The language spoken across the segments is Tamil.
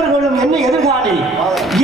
தேவர்களும் என்ன எதிர்காலி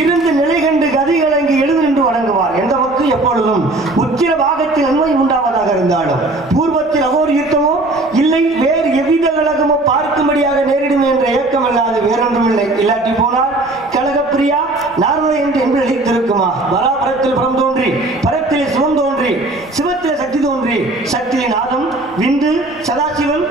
இருந்து நிலை கண்டு கதிகள் அங்கு எழுந்து நின்று வணங்குவார். எந்த பக்கம் எப்பொழுதும் உச்சிர பாகத்தில் நன்மை உண்டாவதாக இருந்தாலும் பூர்வத்தில் அகோர் யுத்தமோ இல்லை வேறு எவ்வித கழகமோ பார்க்கும்படியாக நேரிடும் என்ற ஏக்கம் இல்லாது வேறொன்றும் இல்லை. இல்லாட்டி போனால் கழகப்பிரியா நாரத என்று எழுதியிருக்குமா? பராபரத்தில் புறம் தோன்றி பரத்திலே சிவம் தோன்றி சிவத்திலே சக்தி தோன்றி சக்தியின் நாதம் விந்து சதாசிவன்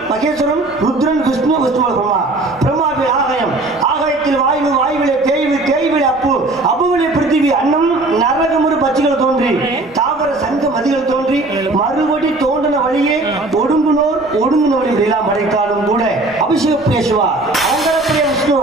மகேஸ்வரன் ருத்ரன் விஷ்ணு விஷ்ணு பிரம்மா பிரம்மாவில் ஆகாயம் ஆகாயத்தில் வாயு வாயுவிலே தேய்வு தேய்விலே அப்பு அப்புவிலே பிருத்திவி அன்னம் நரகமுறு பட்சிகள் தோன்றி தாவர சங்க மதிகள் தோன்றி மறுபடி தோன்றின வழியே ஒடுங்குனோர் ஒடுங்குன வழி எல்லாம் படைத்தாலும் கூட அபிஷேக பிரிய சிவா அலங்கரப்பிரிய விஷ்ணு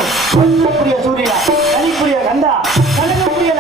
பிரிய சூர்யா கலிப்பிரிய கந்தா கனகப்பிரிய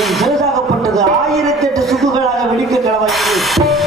என் சிறசாகப்பட்டது 1008 சுக்குகளாக வெடிக்க கிளவாய்க்கு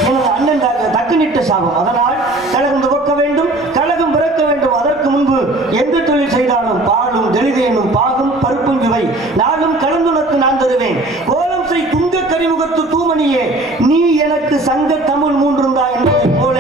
எனது அண்ணன் தக்குனிட்ட சாபம். அதனால் கழகம் துவக்க வேண்டும், கழகம் பிறக்க வேண்டும். அதற்கு முன்பு எந்த தொழில் செய்தாலும் பாலும் தெளிதேனும் பாகும் பருப்பும் இவை நாளும் கலந்துனக்கு நான் தருவேன். கோலம் செய் துங்க கரிமுகத்து தூமணியே நீ எனக்கு சங்க தமிழ் மூன்றுந்தா என்பதை போல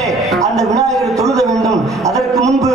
அந்த விநாயகரை தொழுத வேண்டும். அதற்கு முன்பு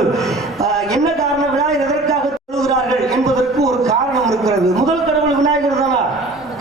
என்ன காரணம் விநாயகர் எதற்காக தொழுகிறார்கள் என்பதற்கு ஒரு காரணம் இருக்கிறது. முதல் கடவுள் விநாயகர் தானா?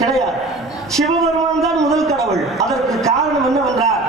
கிடையாது, சிவபெருமான் தான் முதல் கடவுள். அதற்கு காரணம் என்னவென்றால்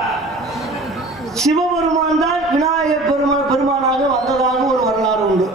சிவபெருமான் தான் விநாயகர் பெருமானாக வந்ததாக ஒரு வரலாறு உண்டு.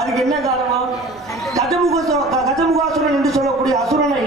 அதுக்கு என்ன காரணம்? கஜமுகாசுரன் என்று சொல்லக்கூடிய அசுரனை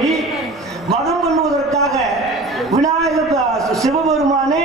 வதம் பண்ணுவதற்காக விநாயகர் சிவபெருமானே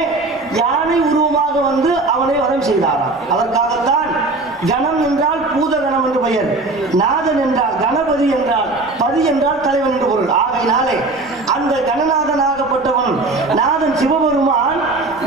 யானை உருவமாக வந்து அவனை வதம் செய்தாராம். அதற்காகத்தான் கணம் என்றால் பூதகணம் என்று பெயர், நாதன் என்றால் கணபதி என்றால் பதி என்றால் தலைவன் என்று பொருள். ஆகையினாலே அந்த கணநாதனாகப்பட்டவன் நாதன் சிவபெருமான்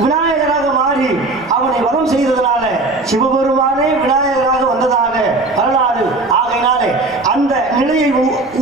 விநாயகராக மாறி அவனை வதம் செய்ததனால சிவபெருமானே விநாயகராக வந்ததாக வரலாறு. ஆகையினாலே அந்த நிலையை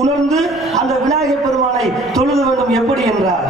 உணர்ந்து அந்த விநாயகர் பெருமானை தொழுத வேண்டும். எப்படி என்றால்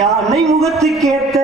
யானை முகத்துக்கேற்ற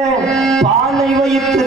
பானை வைத்து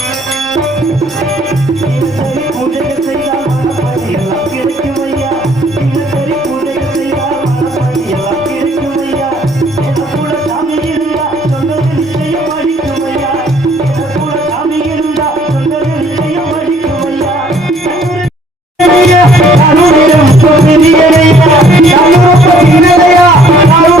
Hallelujah.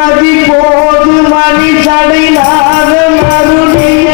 மதி போது மணி சடை நாதம் அருளிய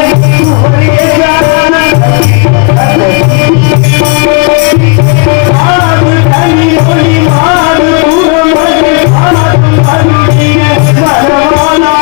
மாடு தனி மொழி மாடு புறமது பாடும் அருளிய வரவானா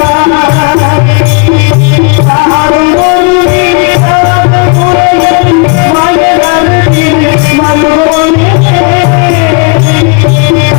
சாடும் ஒரு முறையில் மயனருகில் மருகோனே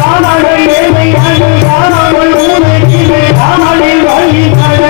காணாமல் ஏமை அழு காணாமல் உனக்கிலே காணாமல் வழிபட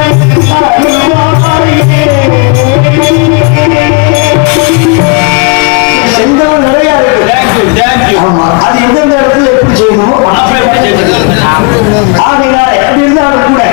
செந்தவன் நிறைய இருக்கு. ஆமா, அது எந்தெந்த இடத்துல எப்படி செய்யணுமோ ஆகையினால எப்படி இருந்தாலும் கூட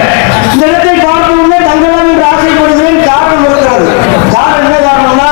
இந்த இடத்தை பார்க்கணும்னா தங்கலாம் என்று ஆசைப்படுகிறேன். காரணம் இருக்கிறது. காரணம் என்ன காரணம்னா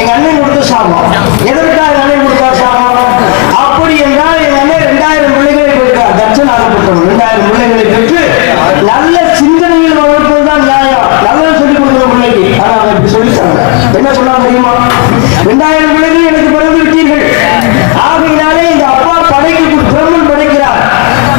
எங்க அண்ணன் கொடுத்த சாமம். எதற்காக எங்க அண்ணன் கொடுத்தார் சாமம்? அப்படி என்றால் எங்க அண்ணன் 2000 பிள்ளைகளை பெற்றார். தட்சன் ஆகப்பட்டவன் 2000 பிள்ளைகளை பெற்று நல்ல சிந்தனையில் வளர்ப்பதுதான் நியாயம். நல்லது சொல்லிக் கொடுக்கிற பிள்ளைக்கு. ஆனா அவன் இப்படி சொல்லித்தாங்க. என்ன சொன்னா தெரியுமா? 2000 பிள்ளைகள் எனக்கு பிறந்து விட்டீர்கள். ஆகையினாலே இந்த அப்பா படைக்கு பிரம்மன் படைக்கிறார்.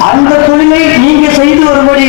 அந்த தொழிலை நீங்க செய்து வரும்படி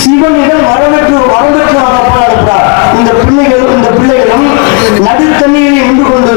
சிவனிடம் வரவேற்று அனுப்புகிறார். இந்த பிள்ளைகளும் நடுத்தண்ணீரை உண்டு கொண்டு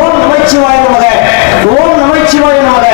ஓம் நமச்சிவாய நமக, ஓம் நமச்சிவாய நமக,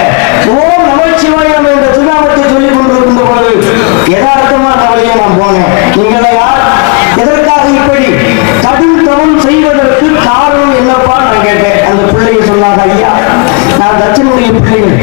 ஓம் நமச்சிவாய நம என்ற திருநாமத்தை சொல்லிக் கொண்டிருக்கின்ற பொழுது யதார்த்தமான வழியை நான் போனேன். நீங்களா யார்? எதற்காக இப்படி கடும் தவம் செய்வதற்கு காரணம் என்னப்பா நான் கேட்டேன். அந்த பிள்ளையை சொன்னாங்க, ஐயா நான் தட்சனுடைய பிள்ளைகள்.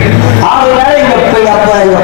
ஆகையால எங்க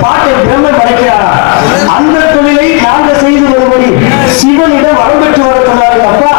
பாட்டை பிரம்மன் படைக்கிறாரா, அந்த தொழிலை நாங்கள் செய்து வரும்படி சிவனிடம் வரம்பெற்று வர சொன்னார்கள் அப்பா.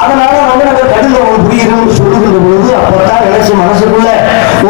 அதனால வந்து நாங்கள் கடும் தவம் புரியுதுன்னு சொல்லுகின்ற பொழுது அப்பதான் நினைச்சு மனசுக்குள்ள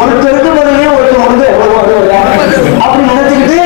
ஒருத்தருக்கு பதிலே ஒருத்தர் வந்து அப்படி நினைச்சுக்கிட்டு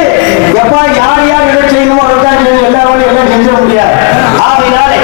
எப்பா யார் யார் எதை செய்யணுமோ அதைத்தான் எல்லா வழியும் எல்லாம் செஞ்ச முடியாது. ஆகையினாலே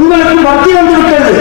உங்களுக்கு பக்தி வந்து விட்டது.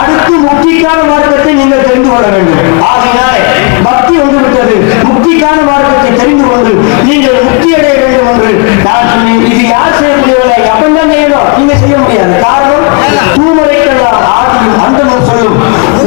அடுத்து முக்திக்கான மார்க்கத்தை நீங்கள் தெரிந்து கொள்ள வேண்டும். ஆகையினாலே பக்தி வந்து விட்டது. முக்திக்கான மார்க்கத்தை தெரிந்து கொண்டு நீங்கள் முக்தி அடைய வேண்டும் என்று நான் சொன்னேன். இது யார் செய்யக்கூடிய வேலை? அப்பந்தான் செய்யணும், நீங்க செய்ய முடியாது. காரணம் தூமரைக்கெல்லாம் ஆதியும் அந்தமும் சொல்லும்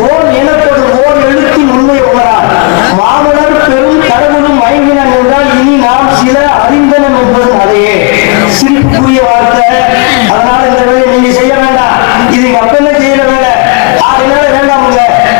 ஓர் எனப்படும் ஓர் எழுத்தின் உண்மை உணரார் மாமலர் பெரும் கடவுளும் மயங்கினான் என்றால் இனி நாம் சில அறிந்தனம் என்பதும் அதையே. சிரிப்புக்குரிய வார்த்தை. அதனால இந்த வேலையை நீங்க செய்ய வேண்டாம். இது எங்க அப்பெல்லாம் செய்யற வேலை. அதனால வேண்டாம்,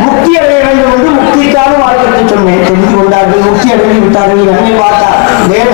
முக்தி அடைய வேண்டும் என்று முக்திக்கான மார்க்கத்தை சொன்னேன். தெரிந்து கொண்டார்கள், முக்தி அடைந்து விட்டார்கள். என்னை பார்த்தார் வேறு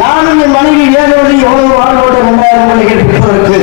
நானும் என் மனைவி வேதவழி எவ்வளவு வாழ்வோட 2000 பிள்ளைகள் பெறுவதற்கு.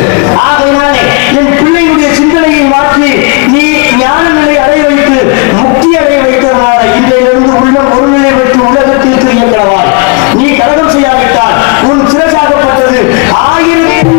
ஆகையினாலே என் பிள்ளையுடைய சிந்தனையை மாற்றி நீ ஞான நிலை அடைய வைத்து முக்தி அடைய வைத்ததனால இன்றையிலிருந்து உள்ளம் ஒரு நிலை வைத்து உலகத்திற்கு இயக்கிறவாய். நீ கலகம் செய்யாவிட்டால் உன் சிரசாகப்பட்டது 1000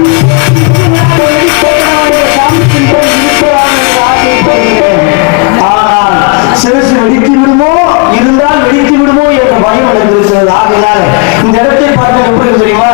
ஆனால் சிரசு வெடித்து விடுமோ, இருந்தால் வெடித்து விடுமோ என்ற பயம் எனக்கு இருக்கிறது. ஆகையினால இந்த இடத்தை பார்க்க எப்படி தெரியுமா?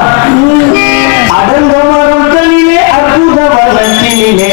அடர்ந்த மரத்திலே அற்புத வளத்திலே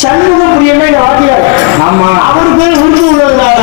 சண்முக பிரியமே வாத்தியார். ஆமா, அவர் பேர் உருது உள்ளதுனால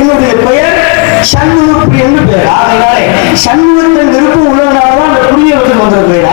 என்னுடைய பெயர் சண்முக பிரியன்னு பேர். ஆகையாலே சண்முகத்தின் விருப்பம் உள்ளதுனாலதான் அந்த குடியரசு வந்த பேர்.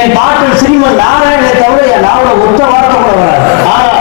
என் பாட்டில் ஸ்ரீமன் நாராயணனை தவிர என் நாவல ஒத்த வார்த்தை கூட வராது. ஆனா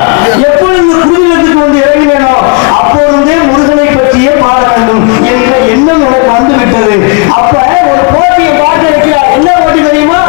எப்பொழுது இந்த குடியரசுக்கு வந்து இறங்கினோ அப்பொழுதே முருகனை பற்றியே பாட வேண்டும் என்ற எண்ணம் எனக்கு வந்து விட்டது. அப்ப ஒரு போட்டியை பாட்டு வைக்கிறார். என்ன போட்டி தெரியுமா?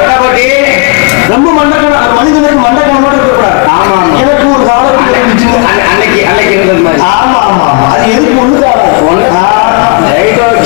ரொம்ப மண்டக்கணம், மனிதனுக்கு மண்டக்கணம் மட்டும் இருக்கக்கூடாது. ஆமா, எனக்கு ஒரு காலத்தில் இருந்துச்சு. அன்னைக்கு இருந்தது மாதிரி. ஆமா ஆமா ஆமா, அது எதுக்கு ஒண்ணுக்காக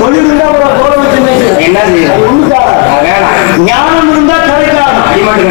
சொல்லிருந்தா தோல வச்சு என்ன செய்யும்? ஒண்ணுக்காக வேணாம். ஞானம் இருந்தா கலைக்காது.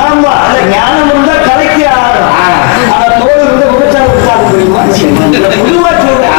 ஆமா, இல்ல ஞானம் இருந்தா கலைக்கு ஆகணும். ஆனா தோல் இருந்த விபச்சாரம் தெரியுமா? பொதுவா சொல்றேன்.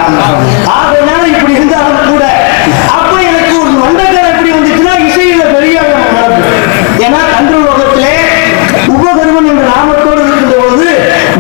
ஆகையினால இப்படி இருந்தாலும் கூட அப்ப எனக்கு ஒரு மண்டக்கணம் எப்படி வந்துச்சுன்னா இசையில பெரிய ஏன்னா கன்றுலோகத்திலே உபகருவன் என்ற நாமத்தோடு இருக்கின்ற பொழுது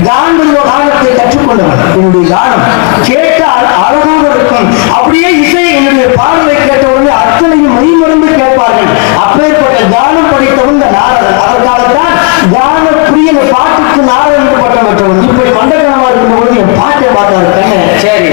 காந்தர்வ கானத்தை கற்றுக்கொண்டவன். என்னுடைய கானம் கேட்டால் அழகாக இருக்கும். அப்படியே இசை என்னுடைய பாடலை கேட்டவுடனே அத்தனையும் மெய்மறந்து கேட்பார்கள். அப்பேற்பட்ட கானம் படித்தவன் இந்த நாரதன். அதற்காகத்தான் கான பிரியன பாட்டுக்கு நாரதன் என்று பட்டம் பெற்றவன். இப்படி மண்டக்கணமா இருக்கும் பொழுது என் பாட்டை பார்த்தாரு கண்ணு. சரி,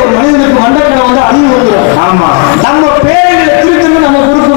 ஒரு மனிதனுக்கு மண்டக்கணம் வந்து அணி வந்துடும். ஆமா, நம்ம பேரைகளை திருத்தணும். நம்ம பொறுப்பு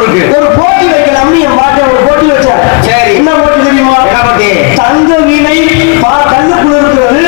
இருக்கு. ஒரு போட்டி வைக்கலாம்னு என் பாட்டை ஒரு போட்டி வச்சார். சரி, என்ன போட்டி தெரியுமா? தங்க வீணை கல்லுக்குள் இருக்கிறது.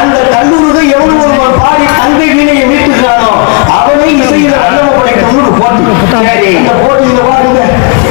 அந்த கல்லூருக்கு எவ்வளவு ஒருவன் பாடி தங்க வீணையை மீட்டுக்கிறானோ அவனை இசையில வல்லம படைக்கணும்னு ஒரு போட்டி. சரி, இந்த போட்டியில பாருங்க,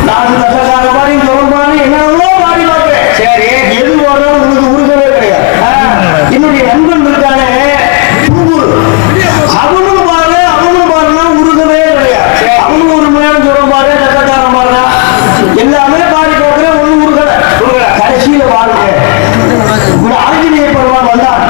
நான் தசகார பாடி பாடி என்னவோ பாடி பார்க்கிறேன். சரி, எது போனாலும் உங்களுக்கு உருகவே கிடையாது. என்னுடைய நண்பன் இருக்கானே அவனும் பாருனா உருகவே கிடையாது. அவனும் ஒரு மணி நேரம் சொல்ல பாரு, தசகாரம் பாருனா எல்லாமே பாடி பார்க்கிறேன், ஒண்ணு உருகல. கடைசியில பாருங்க, ஒரு ஆஞ்சநேய பெருமான் வந்தான்.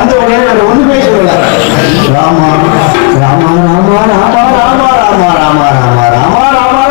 அந்த ஒண்ணுமே சொல்லல. ராமா ராமா ராமா ராமா ராமா ராமா ராமா ராமா ராமா ராமா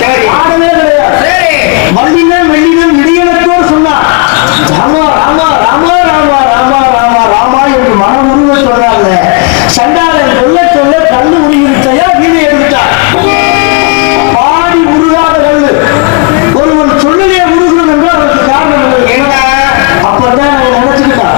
சரி, ஆடவே கிடையாது. வள்ளினன் வெள்ளினன் இடையனத்தோடு சொன்னான். ராமா ராமா ராமா ராமா ராமா ராமா ராமா என்று மனம் உருவ சொல்றாங்க. சண்டாளன் சொல்ல சொல்ல கல்லு உருவிச்சையா வீணை எடுத்துட்டான். பாடி உருகாத கல்லு. ஒருவன் சொல்லலையே உருகுறது என்று அதற்கு காரணம் இல்லை. என்ன? அப்பதான் நாங்க நினைச்சுக்கிட்டான்.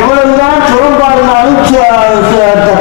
எவ்வளவுதான் சுரம் பாடினாலும்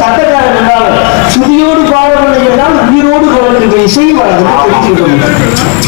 தட்டக்காரன் என்றாலும் சுதியோடு பாடவில்லை என்றால் உயிரோடு கலக்கின்ற இசை தெரிஞ்சுக்கிட்டோம்.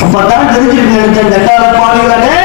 அப்பதான் தெரிஞ்சுக்கிட்டு நினைச்சேன். தட்டாத பாடுகிறானே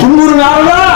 துன்புறு நாள்தான்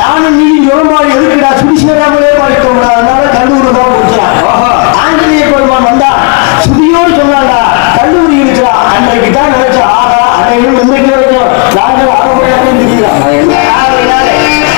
நானும் நீ சுரம்பாடி எதுக்குடா சுடிசேராமலே பாடிட்டோம். அதனால கல்லூரி தான் போச்சான். ஆஞ்சநேய பெருமான் வந்தா சுதியோடு சொன்னாண்டா கல்லூரி இருக்கிறா. அன்றைக்கு தான் நினைச்சா ஆகா அன்னையும் இன்றைக்கு வரைக்கும் நாங்கள் ஆரோக்கியமாக தெரியுறாங்க.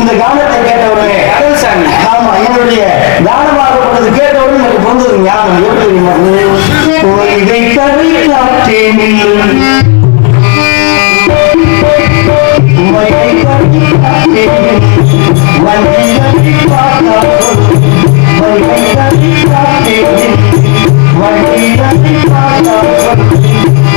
இந்த கானத்தை கேட்டவுடனே ஆமா என்னுடைய கானமாகப்பட்டது கேட்டவுடனே எனக்கு பொந்தது ஞாபகம். எப்படி தெரியுமா? இதை கதை காற்றேனில்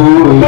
Oh,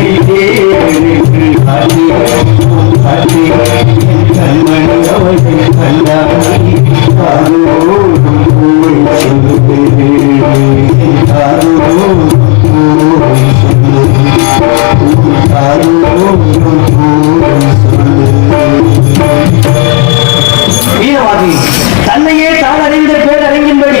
தன்னையே தான் அறிந்த பேரறிஞன்படி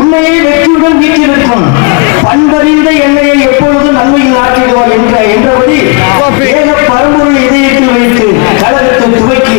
உண்மையை வெற்றியுடன் வீட்டிருக்கும் பண்பறிந்த எண்ணெயை எப்பொழுதும் நன்மையில் ஆற்றிடுவார் என்றபடி ஏக பரம்பொருள் இதயத்தில் வைத்து கழகத்தை துவக்கி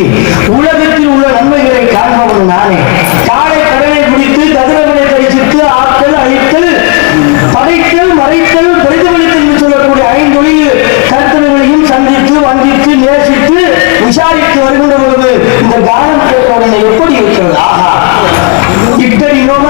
உலகத்தில் உள்ள நன்மைகளை காண்பவன் நானே. காலை கடனை குடித்து கதிரவனை பயிற்சித்து ஆற்றல் அழித்தல் படைத்தல் மறைத்தல் பிரதிபலித்தல் என்று சொல்லக்கூடிய ஐந்தொழில் கருத்தனைகளையும் சந்தித்து வந்தித்து நேசித்து விசாரித்து வருகின்ற பொழுது இந்த கானம் கேட்ட உடனே எப்படி இருக்கிறது? ஆஹா, இட்டடி நோம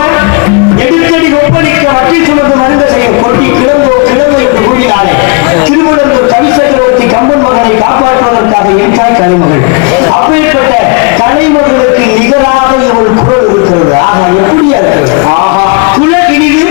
எடுத்தடி ஒப்பளிக்க வட்டி சுமந்து மருந்த செய்ய கொட்டி கிளம்போ கிளம்போ என்று கூறினாலே திருமணந்தூர் கவி சக்கரவர்த்தி கம்பன் மகனை காப்பாற்றுவதற்காக என்றாய் கலைமகள். அப்பேற்பட்ட கலைமகளுக்கு நிகராக இவள் குரல் இருக்கிறது. ஆஹா, எப்படியா இருக்கிறது? ஆஹா, குலகினிது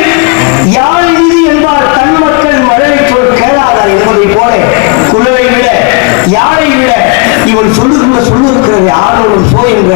யாழ் இனிது என்பார் தன் மக்கள் மழலை சொல் கேளாதார் என்பதை போல குலவை விட யாரை விட இவள் சொல்லுகின்ற சொல்லு இருக்கிறது. ஆரோடும் சோ என்ற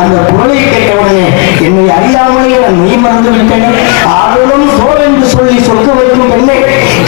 அந்த குரலை கேட்டவுடனே என்னை அறியாமலே நான் மெய் மறந்து விட்டேனே. ஆரோடும் சோ என்று சொல்லி சொற்க வைக்கும் பெண்ணை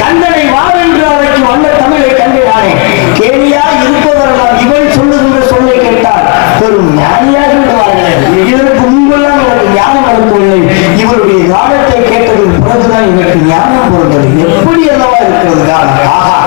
கண்டனை வார் என்று அழைக்கும் வண்ண தமிழை கண்டேனானே. கேலியா இருப்பவரெல்லாம் இவள் சொல்லுகின்ற சொல்லை கேட்டால் பெரும் ஞானியாக விடுவார்கள். இதற்கு முன்பெல்லாம் எனக்கு ஞானம் அனுப்பவில்லை. இவருடைய காலத்தை கேட்டதற்கு பிறகுதான் எனக்கு ஞானம் பிறந்தது. எப்படி அல்லவா இருக்கிறது காலம்? ஆஹா,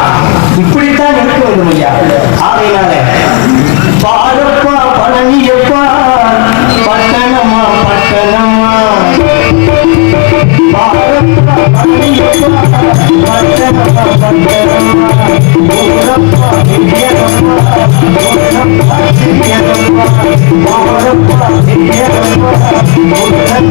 இப்படித்தான் இருக்க வேண்டும் ஐயா. ஆகையினால பாரப்பா பழனியப்பா பட்டணமா பட்டணமா பாரப்பா பழனியப்பா பட்டணமா பட்டணமா ஊரப்பா திரியப்பா ஊரப்பா திரியப்பா ஊரப்பா திரியப்பா ஊரப்பா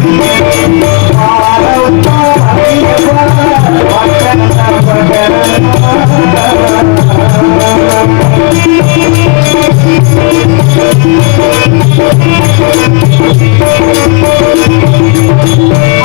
திரியப்பா பாரப்பா பழனியப்பா பட்டணமா பட்டணமா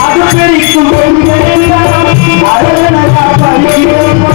அடுப்பெரிக்கும் பெண்களெல்லாம் அழகனகா படிக்கிறப்பா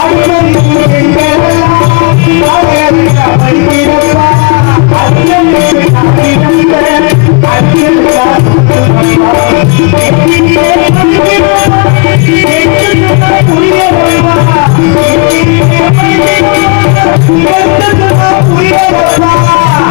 அடுப்பெரிக்கும் பெண்களெல்லாம் அழகனகா படிக்கிறப்பா அடியலுக்கு நாட்டினந்த அடியலுக்கா சுத்தப்பா எட்டிலே படிக்கிறப்பா எட்டுக்குமா புரியறப்பா எட்டிலே படிக்கிறப்பா எட்டுக்குமா புரியறப்பா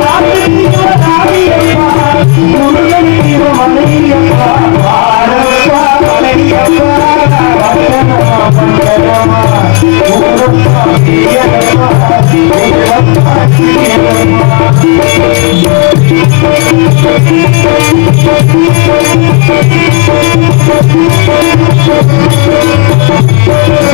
காட்டுக்குமா நாடியப்பா முருகனுக்கு மலையப்பா பாரப்பா மலையப்பா பட்டணமா பட்டணமா ஊரப்பா திரியப்பா ஊரப்பா திரியப்பா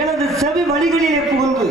எனது செவி வழிகளிலே புகுந்து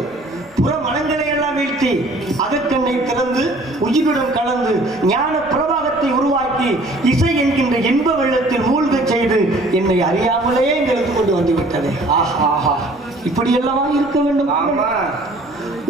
புற மனங்களை எல்லாம் வீழ்த்தி அகக்கண்ணை திறந்து உயிருடன் கலந்து ஞான பிரபாகத்தை உருவாக்கி இசை என்கின்ற இன்ப வெள்ளத்தில் மூழ்க செய்து என்னை அறியாமலே எடுத்து கொண்டு வந்து விட்டது. ஆஹா ஆஹா, இப்படி எல்லாமா இருக்க வேண்டும்?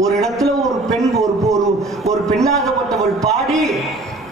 ஒரு இடத்துல ஒரு பெண் ஒரு பெண்ணாகப்பட்டவள் பாடி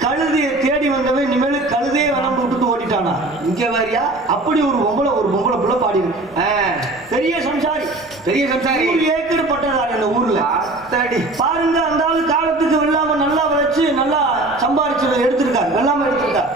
கழுதையை தேடி வந்தவன் இனிமேல் கழுதையை வேணாம் விட்டுட்டு ஓடிட்டானா. இங்க வேறியா? அப்படி ஒரு பொம்பளை புள்ள பாடி இருக்கு. பெரிய சம்சாரி 100 ஏக்கர் பட்டதாரி அந்த ஊர்ல. பாருங்க, அந்த ஆளு காலத்துக்கு வெள்ளாம நல்லா வளைச்சு நல்லா சம்பாரிச்சு எடுத்திருக்காரு, வெள்ளாம எடுத்திருக்காரு.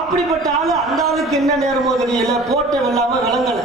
அப்படிப்பட்ட ஆளு அந்த ஆளுக்கு என்ன நேரமோ தெரியல, போட்ட வெள்ளாம விளங்கல.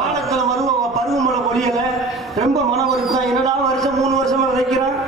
காலத்துல பருவமழை பொழியல, ரொம்ப மனம் வருத்தம். என்னடா வருஷம் 3 வருஷமா விதைக்கிறான்,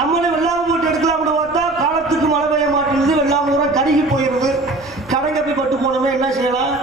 நம்மளே வெள்ளாம போட்டு எடுக்கலாம்னு பார்த்தா காலத்துக்கு மழை பெய்ய மாட்டேங்குது, வெள்ளாம தூரம் கருகி போயிருது. கடங்கப்பி பட்டு போனோமே என்ன செய்யலாம்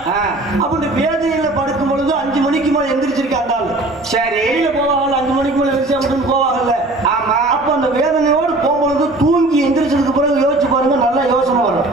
அப்படின்னு வேதனையில படுக்கும் பொழுது 5 மணிக்கு மேல எந்திரிச்சிருக்கா அந்த ஆளு. சரி, வெளியில போவாங்கல்ல, 5 மணிக்கு மேல எந்திரிச்சு அப்படின்னு போவாங்கல்ல. ஆமா, அப்ப அந்த வேதனையோடு போகும்பொழுது தூங்கி எந்திரிச்சதுக்கு பிறகு யோசிச்சு பாருங்க, நல்லா யோசனை வரும்.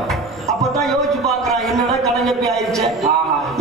அப்பதான் யோசிச்சு பாக்குறான், என்னடா கடங்கப்பி ஆயிடுச்சு,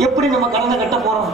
எப்படி நம்ம கடனை கட்ட போறோம்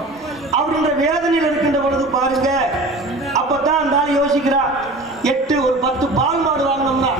அப்படின்ற வேதனையில் இருக்கின்ற பொழுது பாருங்க, அப்பதான் அந்த ஆள் யோசிக்கிறா, ஒரு 10 பால் மாடு வாங்கினோம்னா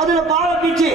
அதுல பாலை பீச்சு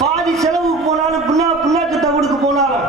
பாதி செலவுக்கு போனாலும் புண்ணாக்கு தவிடுக்கு போனாலும்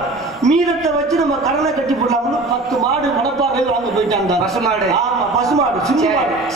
மீதத்தை வச்சு நம்ம கடனை கட்டி போடலாம்னு 10 மாடு மணப்பாறை வாங்க போயிட்டான். பசுமாடு, ஆமா பசுமாடு,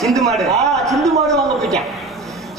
சிந்து மாடு வாங்க போயிட்டான்.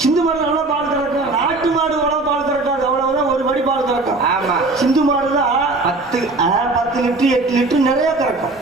சிந்து மாடு நல்லா பால் கறக்கும், நாட்டு மாடு அவ்வளவு பால் கறக்காது, அவ்வளவுதான் ஒரு மடி பால் கறக்கும். ஆமா, சிந்து மாடுதான் 10 லிட்டர் 8 லிட்டர் நிறைய கறக்கும்.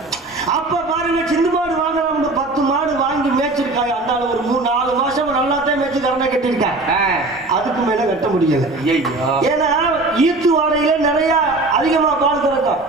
அப்ப பாருங்க, சிந்து மாடு வாங்கலாம், 10 மாடு வாங்கி மேய்ச்சிருக்காங்க. அந்த ஒரு 3-4 மாசம் நல்லா தான் மேய்ச்சி கடனை கட்டிருக்காங்க. அதுக்கு மேல கட்ட முடியல. ஏன்னா ஈத்து வாடையில நிறைய அதிகமா பால் கறக்கும்.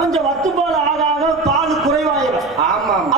கொஞ்சம் வத்து பால் ஆக பால் குறைவாயிரும்.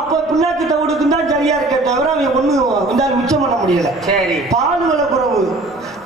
அப்ப பின்னாக்கு தவிடுக்கு தான் சரியா இருக்க தவிர அவங்க ஒண்ணு மிச்சம் பண்ண முடியல. சரி, பால் விலை குறைவு,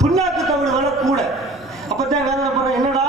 பின்னாக்கு தவிடு விலை கூட. அப்பதான் வேதனை போற, என்னடா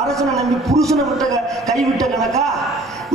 அரசனை நம்பி புருஷனை கைவிட்ட கணக்கா,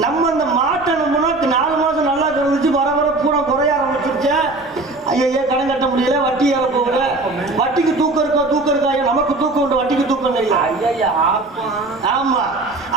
நம்ம அந்த மாட்டை நம்பினா 4 மாசம் நல்லா கறந்துச்சு, வர பூரா குறைய ஆரம்பிச்சிருச்சு. ஐயா கடன் கட்ட முடியல, வட்டி ஏற போகல, வட்டிக்கு தூக்கம் இருக்கா, நமக்கு தூக்கம் உண்டு, வட்டிக்கு தூக்கம் இல்லை. ஆமா,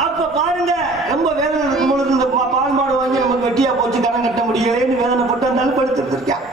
அப்ப பாருங்க, ரொம்ப வேதனை இருக்கும் பொழுது இந்த பால் மாடு வாங்கி நமக்கு வெட்டியா போச்சு, கடன் கட்ட முடியலன்னு வேதனை போட்டு இருந்தாலும் படுத்துருக்கேன்.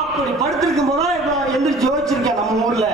அப்படி படுத்திருக்கும் போதுதான் இப்ப எந்திரிச்சு யோசிச்சிருக்கேன், நம்ம ஊர்ல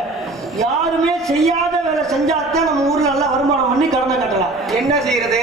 யாருமே செய்யாத வேலை செஞ்சாத்தான் நம்ம ஊர்ல நல்லா வருமானம் பண்ணி கடனை கட்டலாம். என்ன செய்யறது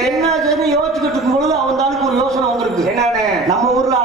யோசிச்சுக்கிட்டு இருக்கும் பொழுது அவனுக்கு ஒரு யோசனை வந்திருக்கு. என்னன்னு, நம்ம ஊர்ல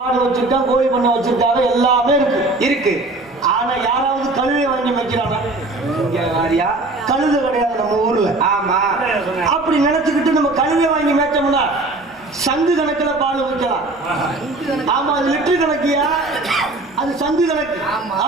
ஆடு வச்சிருக்கான், கோழி பண்ண வச்சிருக்காங்க, எல்லாமே இருக்கு. ஆனா யாராவது கழுதை வாங்கி வைக்கிறாங்க? கழுதை கிடையாது நம்ம ஊர்ல. ஆமா, அப்படி நினைச்சுக்கிட்டு நம்ம கழுதை வாங்கி மேய்ச்சோம்னா சங்கு கணக்குல பால் வைக்கலாம். ஆமா, அது லிட்டர் கணக்கியா, அது சங்கு கணக்கு.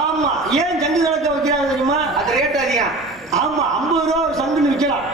ஆமா, ஏன் சங்கு கணக்க வைக்கிறாங்க தெரியுமா? அது ரேட் அதிகம். ஆமா, 50 ரூபா ஒரு சங்குன்னு விற்கலாம்.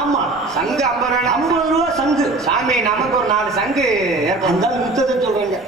ஆமா, சங்கு 50 ரூபா சங்கு. சாமி, நமக்கு ஒரு 4 சங்கு இருந்தாலும் வித்ததை சொல்றீங்க.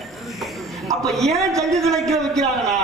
அப்ப ஏன் சங்கு கணக்கில் வைக்கிறாங்கன்னா,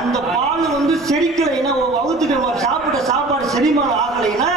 அந்த பால் செரிக்கலைன்னா, வகுத்துக்கு சாப்பிட்ட சாப்பாடு செரிமானம் ஆகலைன்னா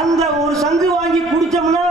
அந்த ஒரு சங்கு வாங்கி குடிச்சோம்னா,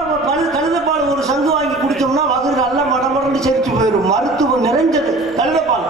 கழுத பால் ஒரு சங்கு வாங்கி குடிச்சோம்னா வகுறு நல்லா மடமடன்னு செரிச்சு போயிடும். மருத்துவம் நிறைஞ்சது கழுத பால்.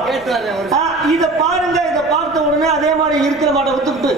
இத பாருங்க, இத பார்த்த உடனே அதே மாதிரி இருக்கிற மாட்டை வித்துட்டு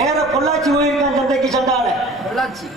நேர பொள்ளாச்சி போயிருக்கான் சந்தைக்கு. சண்டால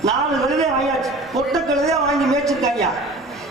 4 கழுதையை வாங்கியாச்சு, பொட்ட கழுதையா வாங்கி மேய்ச்சிருக்காங்க.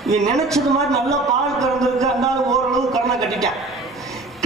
இவன் நினைச்சது மாதிரி நல்லா பால் கறந்துருக்கு, அந்த ஓரளவு கடனை கட்டிட்டான்.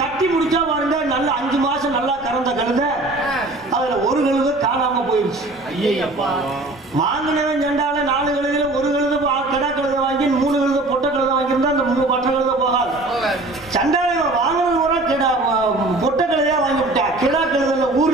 கட்டி முடிச்சா பாருங்க, நல்ல 5 மாசம் நல்லா கறந்த கழுத, அதுல ஒரு கழுத காணாம போயிருச்சு. வாங்கினவன் சண்டால 4 கழுதையில ஒரு கழுத கடா கழுத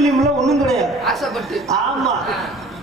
ஒண்ணுலயும் இல்ல ஒண்ணும் கிடையாது. ஆசைப்பட்டு ஆமா,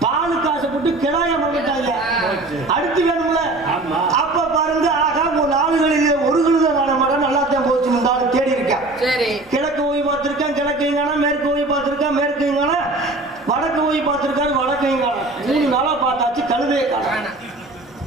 பாலுக்கு ஆசைப்பட்டு கிடாய மகிட்டாங்க. அடுத்து வேணும்ல, அப்ப பாருங்க, ஆகா ஒரு நாடுகளில் ஒரு கழுத காண மாட்டேன், நல்லாத்தான் போச்சு இருந்தாலும் தேடி இருக்கேன். கிழக்கு போய் பார்த்திருக்கேன், கிழக்கையும் காண, மேற்கு போய் பார்த்திருக்கேன், மேற்கையும் காண, வடக்கு போய் பார்த்திருக்காரு, வடக்கையும் காண. 3 நாளா பார்த்தாச்சு, கழுதையை காண.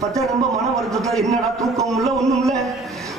பார்த்தா ரொம்ப மன வருத்தத்தில் என்னடா தூக்கம் இல்ல ஒண்ணும் இல்ல.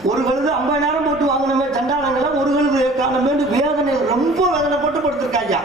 ஒரு கழுது 50 நேரம் போட்டு வாங்கினமே சண்டாளங்களை, ஒரு கழுது காணமே வேதனை, ரொம்ப வேதனை போட்டு படுத்திருக்காங்க.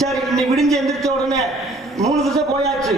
சரி, இன்னைக்கு விடிஞ்சு எந்திரிச்ச உடனே 3 திசை போயாச்சு,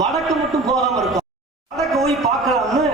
வடக்கு மட்டும் போகாம இருக்கும். வடக்கு போய் பார்க்கலாம்னு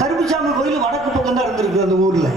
கருப்புசாமி கோயில் வடக்கு பக்கம் தான் இருந்திருக்கு அந்த ஊர்ல.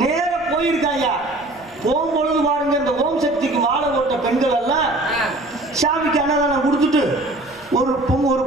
நேர போயிருக்காங்க. போகும்பொழுது பாருங்க, இந்த ஓம் சக்திக்கு மாலை போட்ட பெண்கள் எல்லாம் சாமிக்கு அன்னதானம் கொடுத்துட்டு ஒரு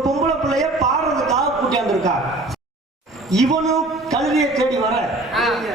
பொம்பளை பிள்ளைய பாடுறதுக்காக கூட்டியாந்துருக்காங்க. இவனும் கல்வியை தேடி வர,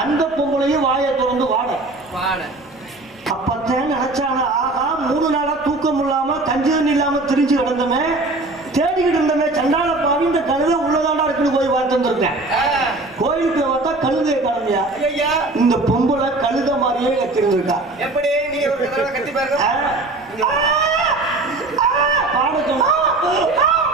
அந்த பொம்பளையும் வாயை திறந்து வாட. அப்பத்தான் நினைச்சான, ஆகா 3 நாளா தூக்கம் இல்லாம கஞ்சி தண்ணி இல்லாம திரிஞ்சு கிடந்தமே, தேடிக்கிட்டு இருந்தமே, சண்டால பாவி இந்த கழுதை உள்ளதாண்டா இருக்குன்னு போய் பார்த்துருக்கேன். கோயிலுக்கு பார்த்தா கழுதையை கிளம்பியா, இந்த பொம்பளை கழுத மாதிரியே கத்திருந்திருக்கா. எப்படி நீங்க கத்தி பாருங்க,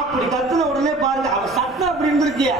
அப்படி கத்துன உடனே பாருங்க, அவ சத்தம் அப்படி இருந்திருக்கிய,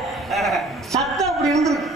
சத்தம் அப்படி இருந்திருக்கு.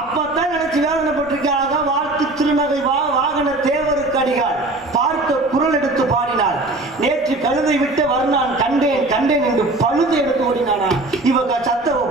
அப்பத்தான் நினைச்சு வேதனைப்பட்டிருக்காங்க. வாழ்த்து திருநகை வாகன தேவருக்கு அடிகால் பார்க்க குரல் எடுத்து பாடினாள். நேற்று கழுதை விட்டு வர்ணான் கண்டேன் கண்டேன் என்று பழுது எடுத்து ஓடினானா. இவங்க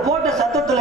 போட்ட சத்தத்துல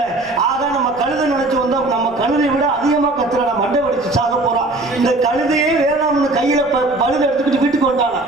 ஆகா நம்ம கழுதை நினைச்சு வந்தோம், நம்ம கழுதை விட அதிகமா கத்துற, நம்ம மண்டை வடிச்சு சாக போறோம். இந்த கழுதையே வேணாம்னு கையில பழுதை எடுத்துக்கிட்டு வீட்டுக்கு வந்தானா.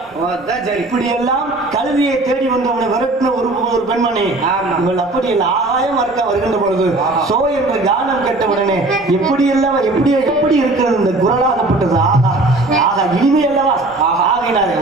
இப்படி எல்லாம் கழுதையை தேடி வந்தவனை விரட்டின ஒரு பெண்மணி. இவள் அப்படி இல்லை, ஆகாயம் இருக்க வருகின்ற பொழுது சோ என்ற கானம் கேட்டவுடனே எப்படி எல்லாம் எப்படி இருக்கிறது இந்த குரலாகப்பட்டது. ஆகா ஆகா இனிமே அல்லவா ஆகினாரே.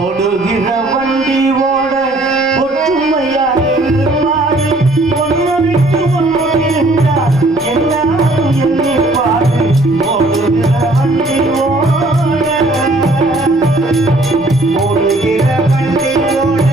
ஓடுகிற வண்டி ஓட ஒற்றுமையா பாடு, ஒன்று விட்டு ஒன்று இருந்தால் எல்லாரும் எண்ணி பாடு. ஓடுகிற வண்டி ஓடுகிற வண்டி ஓட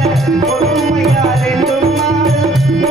ஒற்றுமையா 2 நாடு,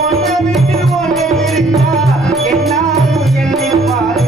ஒன்று விட்டு ஒன்று இருந்தால் எல்லாரும் எண்ணி பாடு.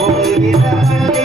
ஓடுகிற வண்டி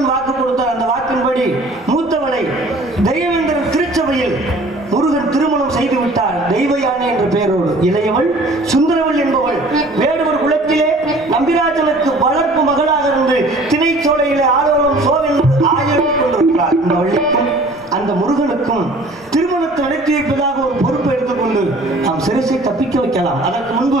இளையவள் சுந்தரவள் என்பவள் வேடுவர் குலத்திலே நம்பிராஜனுக்கு வளர்ப்பு மகளாக இருந்து திணைச்சோலையிலே ஆலோலம் சோவென்று ஆயிரம் கொண்டிருக்கிறார். இந்த வள்ளிக்கும் அந்த முருகனுக்கும் திருமணத்தை நடத்தி வைப்பதாக ஒரு பொறுப்பை எடுத்துக்கொண்டு நாம் சிறுசை தப்பிக்க வைக்கலாம். அதற்கு முன்பு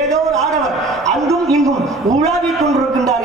ஏதோ ஒரு ஆடவர் அங்கும் இங்கும் உலாவிக் கொண்டிருக்கின்றார்.